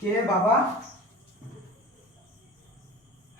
কে বাবা?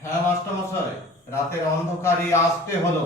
হ্যাঁ মাস্টারমশাই, রাতের অন্ধকারে আসতে হলো।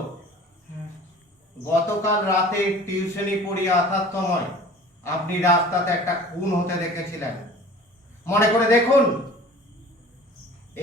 গতকাল রাতে টিউশনি পড়িয়ে আসার সময় আপনি রাস্তাতে একটা খুন হতে দেখেছিলেন। মনে করে দেখুন।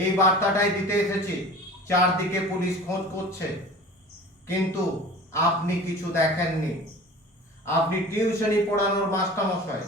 এই বার্তাটাই দিতে এসেছি। চারদিকে পুলিশ খোঁজ করছে, কিন্তু আপনি কিছু দেখেননি। আপনি টিউশনি পড়ানোর মাস্টারমশাই,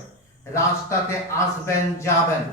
রাস্তাতে আসবেন যাবেন,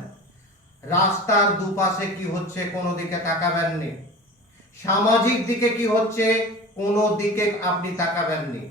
রাস্তার দুপাশে কি হচ্ছে কোনো দিকে তাকাবেননি, সামাজিক দিকে কি হচ্ছে কোনো দিকে আপনি তাকাবেননি।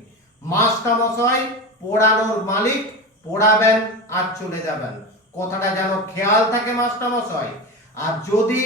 মাস্টারমশাই পড়ানোর মালিক, পড়াবেন আর চলে যাবেন, কথাটা যেন খেয়াল থাকে মাস্টারমশাই। আর যদি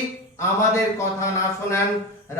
আমাদের কথা না শোনেন,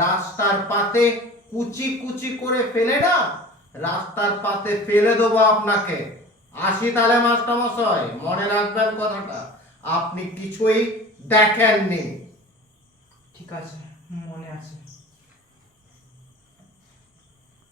রাস্তার পাতে কুচি কুচি করে ফেলে না, রাস্তার পাতে ফেলে দেবো আপনাকে। আসি তাহলে মাস্টারমশাই, মনে রাখবেন কথাটা। আপনি কিছুই দেখেননি। ঠিক আছে, মনে আছে।